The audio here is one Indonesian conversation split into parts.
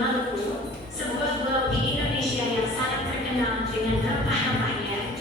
Maluku, sebuah pulau di Indonesia yang sangat terkenal dengan rempah-rempahnya.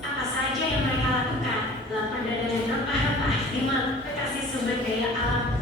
Apa saja yang mereka lakukan dalam perdagangan rempah-rempah di Maluku? Bekasi sumber daya alam.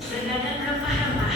Berdagang rempah-rempah.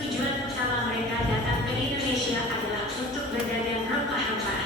Tujuan utama mereka datang ke Indonesia adalah untuk berdagang rempah-rempah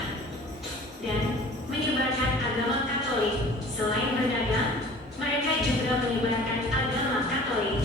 dan menyebarkan agama Katolik. Selain berdagang, mereka juga menyebarkan agama Katolik.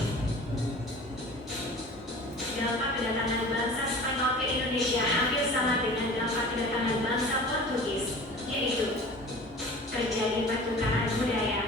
Dampak kedatangan bangsa Spanyol ke Indonesia hampir sama dengan dampak kedatangan bangsa Portugis, yaitu terjadi pertukaran budaya,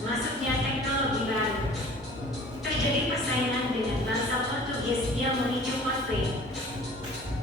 masuknya teknologi baru, terjadi persaingan dengan bangsa Portugis yang memicu konflik,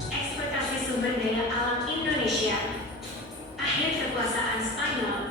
eksploitasi sumber daya alam Indonesia, akhir kekuasaan Spanyol,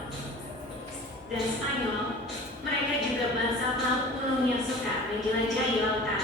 dan Spanyol, mereka juga bangsa pelaut ulung yang suka menjelajahi lautan.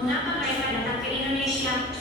Mengapa mereka datang ke Indonesia?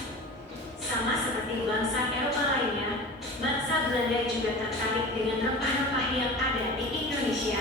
Sama seperti bangsa Eropa lainnya, bangsa Belanda juga tertarik dengan rempah-rempah yang ada di Indonesia.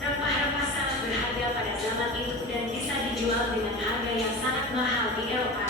Rempah-rempah sangat berharga pada zaman itu dan bisa dijual dengan harga yang sangat mahal di Eropa.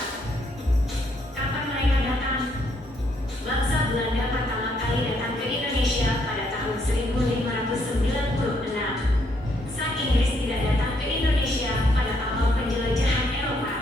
Kapan mereka datang? Bangsa Belanda pertama kali datang ke Indonesia pada tahun 1596. Saat Inggris tidak datang ke Indonesia pada awal penjelajahan Eropa.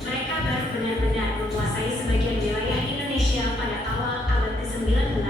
Mereka baru benar-benar menguasai sebagian wilayah Indonesia pada awal abad ke-19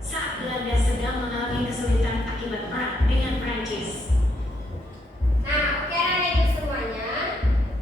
saat Belanda sedang mengalami kesulitan akibat perang dengan Prancis. Nah, oke anak-anak semuanya.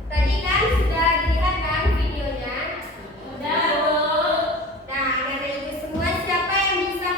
Tadi kan sudah dilihat kan videonya? Udah, Bu. Nah, anak-anak ibu semua, siapa yang bisa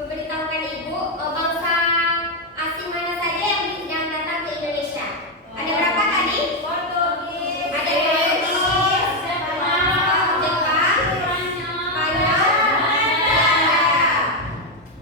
memberitahukan ibu bangsa asing mana saja yang datang ke Indonesia? Ada berapa tadi? Portugis. Ada Prancis, Jepang, Spanyol, Belanda.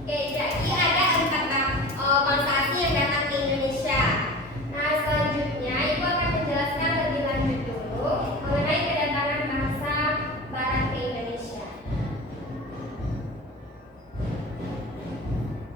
Oke, jadi ada 4 bangsa asing yang datang ke Indonesia. Nah, selanjutnya ibu akan menjelaskan lebih lanjut dulu mengenai kedatangan bangsa Barat ke Indonesia.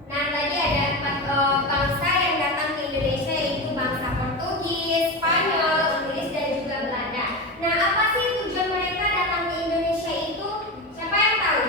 Nah, tadi ada 4 bangsa yang datang ke Indonesia, yaitu bangsa Portugis, Spanyol, Inggris, dan juga Belanda. Nah, apa sih tujuan mereka datang ke Indonesia itu? Siapa yang tahu?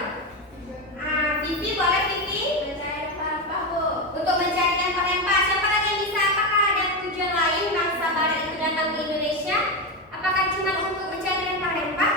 Vivi, boleh Vivi? Mencari rempah-rempah, Bu. Untuk mencari rempah-rempah. Siapa lagi yang bisa? Apakah ada tujuan lain bangsa Barat itu datang ke Indonesia? Apakah cuma untuk mencari rempah-rempah?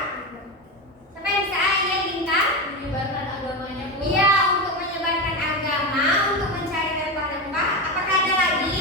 Siapa yang bisa? Iya, Bintang? Menyebarkan agamanya, Bu. Iya, untuk menyebarkan agama, untuk mencari rempah-rempah. Apakah ada lagi?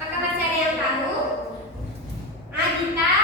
Apakah masih ada yang tahu? Gita?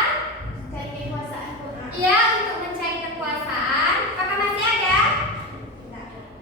Cari kekuasaan, Bu. Iya, untuk mencari kekuasaan. Apakah masih ada?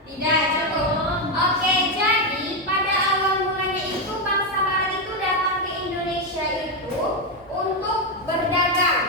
Tidak, cukup. Oke, jadi pada awal mulanya itu bangsa Barat itu datang ke Indonesia itu untuk berdagang.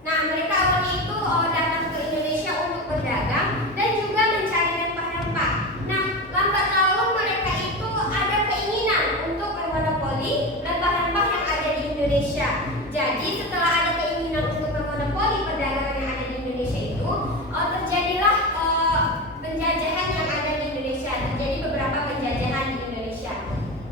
Nah, mereka awalnya itu datang ke Indonesia untuk berdagang dan juga mencari rempah-rempah. Nah, lambat laun mereka itu ada keinginan untuk memonopoli rempah-rempah yang ada di Indonesia. Jadi